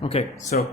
Okay, so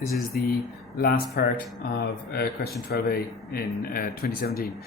this is the last part of question 12a in 2017.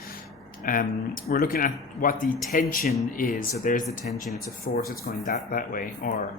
We're looking at what the tension is. So there's the tension. It's a force that's going that way or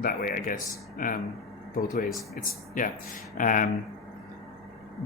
that way, I guess. Both ways. It's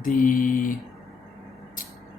the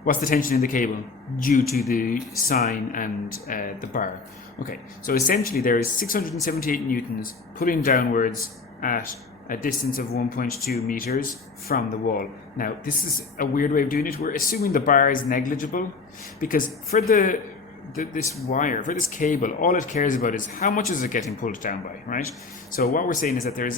what's the tension in the cable due to the sine and the bar. Okay, so essentially there is 678 newtons pulling downwards at a distance of 1.2 meters from the wall. Now, this is a weird way of doing it. We're assuming the bar is negligible because for this wire, for this cable, all it cares about is how much is it getting pulled down by, right? So what we're saying is that there is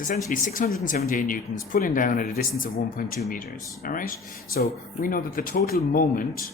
essentially 678 newtons pulling down at a distance of 1.2 meters, all right? So we know that the total moment,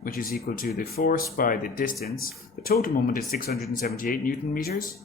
which is equal to the force by the distance, the total moment is 678 newton meters.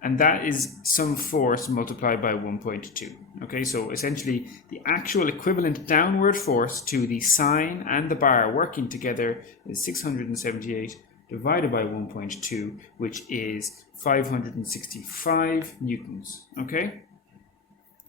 And that is some force multiplied by 1.2. Okay, so essentially the actual equivalent downward force to the sine and the bar working together is 678 divided by 1.2, which is 565 newtons. Okay,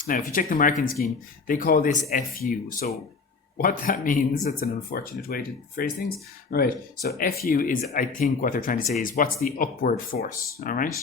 now if you check the marking scheme, they call this FU. So what that means, it's an unfortunate way to phrase things. All right, so FU is, I think what they're trying to say is what's the upward force, all right?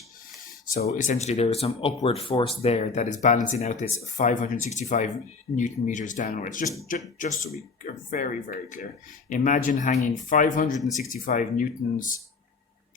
So essentially there is some upward force there that is balancing out this 565 newton meters downwards. Just so we are very, very clear. Imagine hanging 565 newtons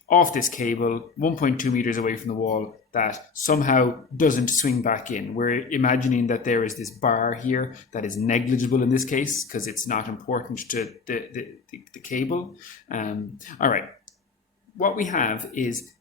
off this cable, 1.2 meters away from the wall, that somehow doesn't swing back in. We're imagining that there is this bar here that is negligible in this case because it's not important to the cable. All right. What we have is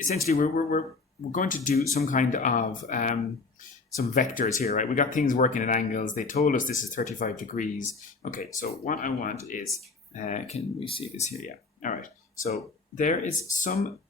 essentially we're going to do some kind of some vectors here, right? We got things working at angles. They told us this is 35 degrees. Okay, so what I want is, can we see this here? Yeah. All right. So there is some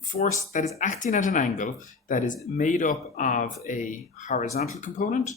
force that is acting at an angle that is made up of a horizontal component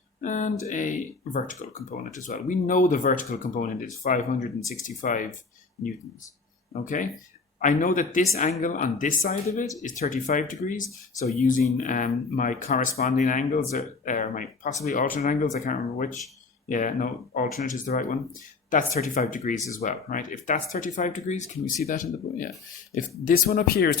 and a vertical component as well. We know the vertical component is 565 newtons. Okay. I know that this angle on this side of it is 35 degrees. So using my corresponding angles or my possibly alternate angles, I can't remember which. Yeah, no, alternate is the right one. That's 35 degrees as well, right? If that's 35 degrees, can we see that in the book? Yeah. If this one up here is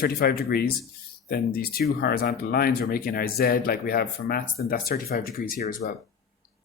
35 degrees, then these two horizontal lines we're making our Z like we have for maths, then that's 35 degrees here as well.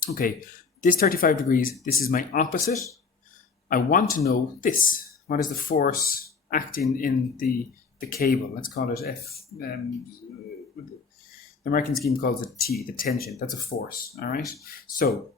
Okay, this 35 degrees, this is my opposite. I want to know this. What is the force acting in the cable? Let's call it F. The marking scheme calls it T, the tension. That's a force, all right? So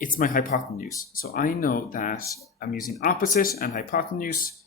it's my hypotenuse. So I know that I'm using opposite and hypotenuse.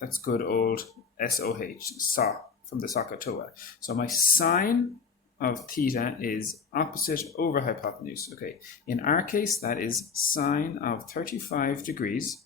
That's good old SOH, SA, from the SOHCAHTOA. So my sine of theta is opposite over hypotenuse. Okay, in our case, that is sine of 35 degrees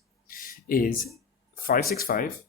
is 565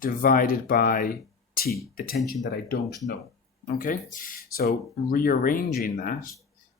divided by T, the tension that I don't know. Okay, so rearranging that,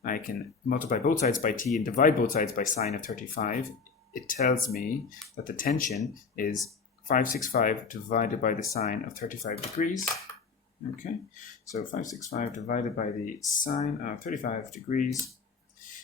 I can multiply both sides by T and divide both sides by sine of 35. It tells me that the tension is 565 divided by the sine of 35 degrees. Okay, so 565 divided by the sine of 35 degrees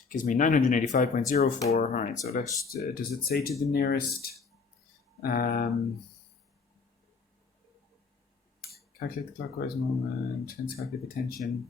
gives me 985.04. All right, so that's, does it say to the nearest? Calculate the clockwise moment, hence calculate the tension.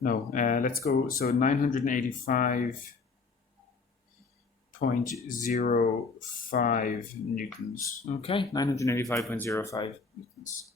No, let's go, so 985.05 newtons. Okay, 985.05 newtons.